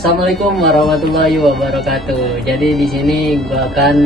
Assalamualaikum warahmatullahi wabarakatuh. Jadi di sini gue akan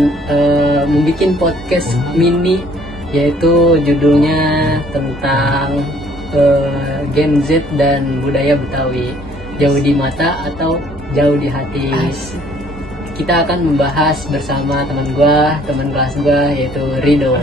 membuat podcast mini, yaitu judulnya tentang Gen Z dan budaya Betawi, jauh di mata atau jauh di hati. Kita akan membahas bersama teman kelas gue, yaitu Rido.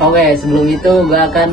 Oke, sebelum itu gue akan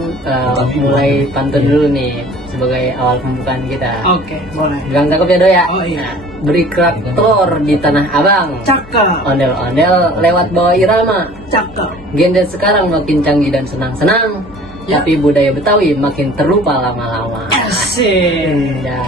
mulai pantun dulu nih sebagai awal pembukaan kita. Oke, boleh. Bilang cakep ya, Do ya? Oh iya. Nah, beri traktor di tanah abang, Cakep. ondel-ondel lewat bawah irama. Cakep. Gen Z sekarang makin canggih dan senang-senang, Ya. tapi budaya Betawi makin terlupa lama-lama. Asik. Ya.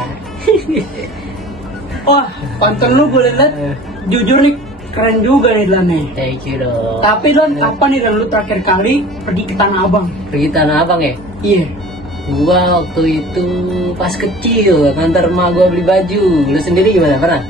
Wah, pantun lu gue liat, jujur nih keren juga nih Lan nih. Thank you, Do. Tapi Lan, kapan nih Dan lu terakhir kali pergi ke Tanah Abang? Pergi tanah abang ya? Iya. Gua waktu itu pas kecil ngantar emak gua beli baju. Lu sendiri gimana, pernah?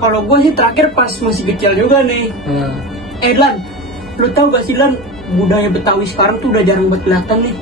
Kalau gue sih terakhir pas masih kecil juga nih. Lan, lu tahu gak sih Lan, budaya Betawi sekarang tuh udah jarang buat kelihatan nih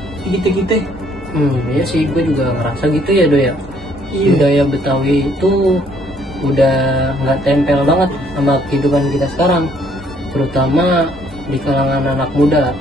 kita. Iya sih, gue juga ngerasa gitu ya, Do ya. Iya. Budaya Betawi itu udah nggak tempel banget sama kehidupan kita sekarang, terutama di kalangan anak muda,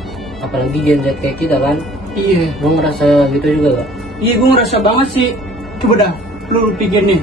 apalagi Gen Z kayak kita kan. Iya. Lo ngerasa gitu juga gak? Iya, gue ngerasa banget sih. Coba dah, lu pikir nih.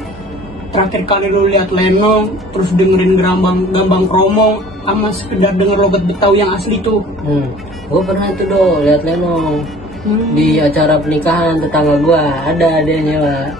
Terakhir kali lu lihat Lenong, terus dengerin gambang kromong, sama sekedar denger logat Betawi yang asli tuh. Gue pernah itu, Do, lihat Lenong di acara pernikahan tetangga gua. Ada dia nyewa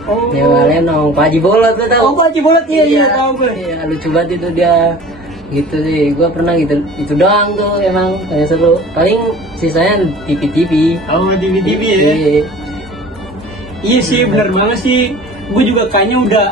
Lenong, Pak Haji Bolot, lo tau? Oh, Pak Haji Bolot, iya, tahu gue. Iya, lucu banget itu dia. Gitu sih, gue pernah gitu. Itu doang tuh emang kayak seru. Paling sisanya TV. Oh, TV ya. Iya. Iya sih, bener banget sih. Gue juga kayaknya udah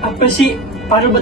apa sih? Padahal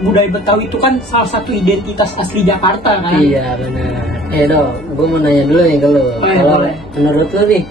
budaya Betawi itu kan salah satu identitas asli Jakarta kan. Iya benar. Do, gue mau nanya dulu nih ke lo. Kalau boleh. menurut lo nih,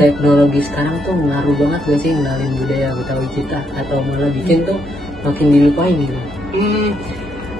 teknologi sekarang tuh ngaruh banget gak sih ngenalin budaya Betawi kita, atau malah bikin tuh makin dilupain gitu?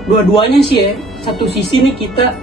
Dua-duanya sih ya. Satu sisi nih kita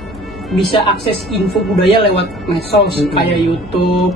bisa akses info budaya lewat medsos kayak YouTube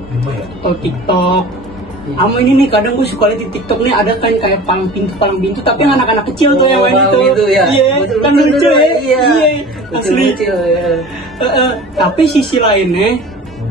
atau TikTok. Sama ini nih kadang gue suka lihat di TikTok nih ada kan kayak palang pintu tapi yang anak-anak kecil tuh yang main itu. Ya. Iya, kan lucu ya. Iya, asli. Lucu, ya. Tapi sisi lainnya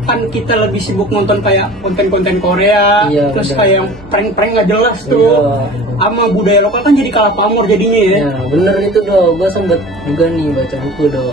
kan kita lebih sibuk nonton kayak konten-konten Korea, Iya, terus bener. kayak yang prank-prank nggak jelas tuh. Iya. Sama budaya lokal kan jadi kalah pamor jadinya ya. Ya bener itu, Do. Gue sempet juga nih baca buku, Do.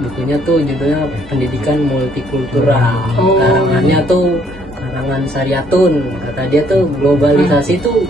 Bukunya tuh judulnya Pendidikan Multikultural. Karangannya tuh karangan Saryatun. Kata dia tuh globalisasi tuh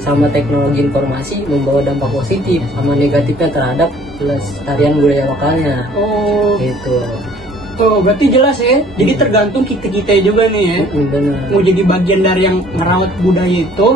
sama teknologi informasi membawa dampak positif sama negatifnya terhadap pelestarian budaya lokalnya. Gitu. Tuh berarti jelas ya. Jadi tergantung kita juga nih ya. Bener. Mau jadi bagian dari yang merawat budaya itu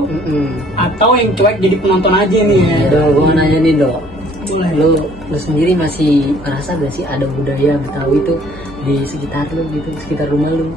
atau yang cuek jadi penonton aja nih ya. Do, gue mau nanya nih, Do. Boleh. Lu sendiri masih ngerasa gak sih ada budaya Betawi tuh di sekitar lu gitu, sekitar rumah lu?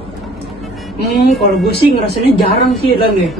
Kalau gue sih ngerasanya jarang sih Lan ya.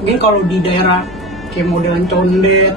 Mungkin kalau di daerah kayak modelan Condet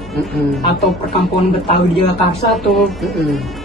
atau perkampungan Betawi di Jakarta tuh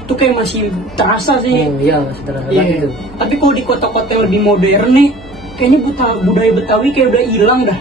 itu kayak masih terasa sih. Iya, masih terasa banget itu. Tapi kalau di kota-kota yang lebih modern nih, kayaknya budaya Betawi kayak udah hilang dah.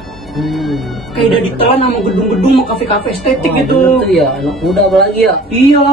Kayak udah ditelan sama gedung-gedung, sama kafe-kafe estetik gitu. Bener tuh ya, anak muda apalagi ya. Iya.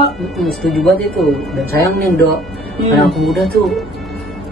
Setuju banget itu. Dan sayangnya, Do, anak muda tuh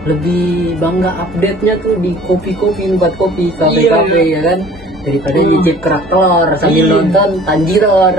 lebih bangga update-nya tuh di kopi-kopi, tempat kopi, kafe-kafe ya kan, daripada nyicip kerak telur sambil nonton Tanjiror.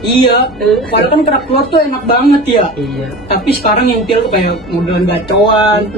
Iya, padahal kan kerak telur tuh enak banget ya. Iya. Tapi sekarang yang tuh kayak modelan gacoan,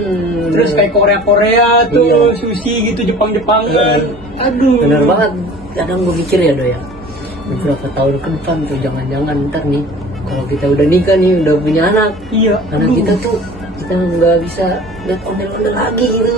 terus kayak Korea tuh, sushi gitu, Jepang-Jepangan. Aduh. Bener banget. Kadang gue mikir ya, Do ya, beberapa tahun ke depan tuh jangan-jangan ntar nih kalau kita udah nikah nih, udah punya anak, anak kita tuh kita nggak bisa lihat ondel-ondel lagi gitu.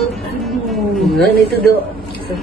Gimana itu, Do?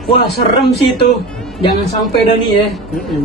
Wah, serem sih itu. Jangan sampai dah nih ya.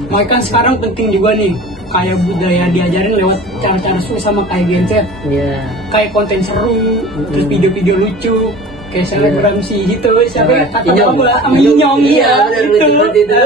Makanya kan sekarang penting juga nih kayak budaya diajarin lewat cara-cara seru sama kayak Gen Z. Iya. Kayak konten seru, terus video-video lucu. kayak selebgram sih gitu, siapa kata Inyong. gua sama Inyong, iya bener, gitu. lucu banget itu.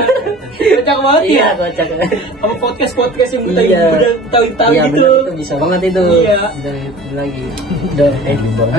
Kocak banget Iya, ya. kocak. Sama podcast yang udah Iya. tahu Iya gitu. bener, itu bisa banget itu. Iya. Dan itu lagi. Udah,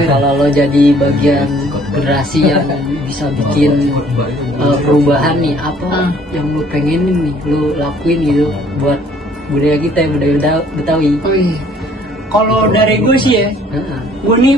kalau lo jadi bagian generasi yang bisa bikin perubahan nih, apa yang lo pengenin nih, lo lakuin gitu buat budaya kita, budaya Betawi. Wih. Kalau dari gue sih ya, Heeh. gue nih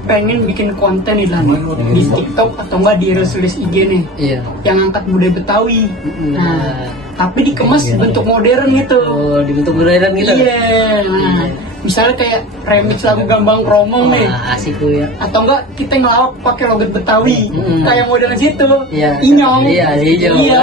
pengen bikin konten nih lah nih, di TikTok atau enggak di reels IG nih, Iya. yang angkat budaya Betawi. Nah, tapi dikemas bentuk modern gitu. Oh, dibentuk modern gitu. Iya. Nah, misalnya kayak remix lagu Gambang Kromong nih. Wah, asik tuh ya. Atau enggak kita ngelawak pakai logat Betawi, kayak model situ. Iya. Inyong. Iya, Inyong. Iya.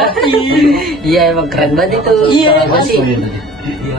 Iya, emang keren banget itu. Iya, Kalau gua sih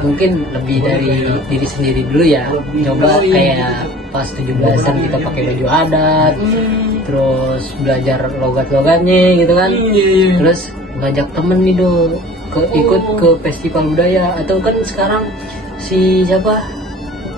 mungkin lebih dari diri sendiri dulu ya. Coba Oh, iya. kayak pas 17-an kita pakai baju adat, terus belajar logat-logatnya gitu kan. Iya. Terus ngajak temen nih do ikut ke festival budaya, atau kan sekarang si siapa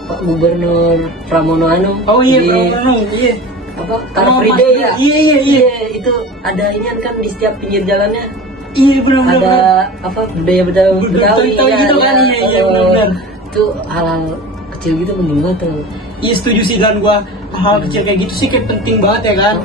Pak Gubernur Pramono Anung Oh iya, di Pramono. Iya. apa Car Oh, Free Mas Day Bro. ya. Iya. Itu ada ini kan di setiap pinggir jalannya Iya benar-benar. ada apa budaya Betawi Betawi gitu kan, iya, benar-benar. Itu hal-hal kecil gitu penting banget tuh. Iya setuju sih, dan gua hal kecil kayak gitu sih kayak penting banget ya kan.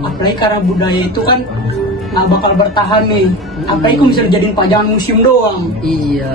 Apalagi karena budaya itu kan nggak bakal bertahan nih. Apalagi kalau misalnya jadiin pajangan museum doang. Iya,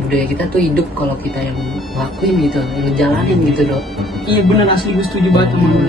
budaya kita tuh hidup kalau kita yang ngelakuin gitu, yang ngejalanin gitu dok. Iya benar, asli gue setuju banget sama lu.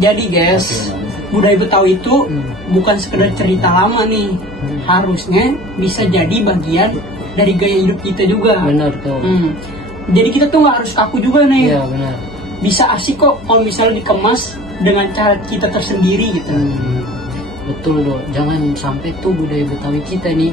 Jadi guys, budaya Betawi itu bukan sekedar cerita lama nih, harusnya bisa jadi bagian dari gaya hidup kita juga. Benar tuh. Jadi kita tuh nggak harus kaku juga nih. Iya benar. Bisa asik kok kalau misalnya dikemas dengan cara kita tersendiri gitu. Betul dok, jangan sampai tuh budaya Betawi kita nih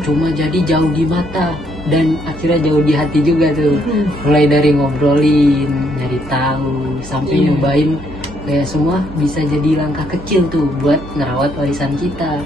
cuma jadi jauh di mata dan akhirnya jauh di hati juga tuh. Mulai dari ngobrolin, nyari tahu, sampai nyobain, kayak semua bisa jadi langkah kecil tuh buat ngerawat warisan kita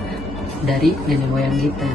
dari nenek moyang kita.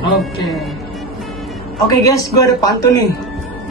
Oke guys, gue ada pantun nih.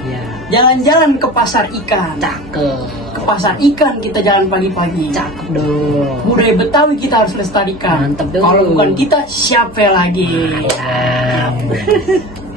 Ya, Jalan-jalan ke pasar ikan. cakep. Ke pasar ikan kita jalan pagi-pagi. Cakep dong. Budaya Betawi kita harus lestarikan. Mantep dong. Kalau bukan kita, siapa lagi?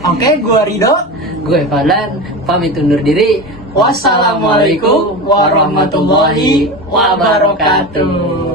Oke, gue Rido. Gue Falan, pamit undur diri. Wassalamualaikum warahmatullahi wabarakatuh.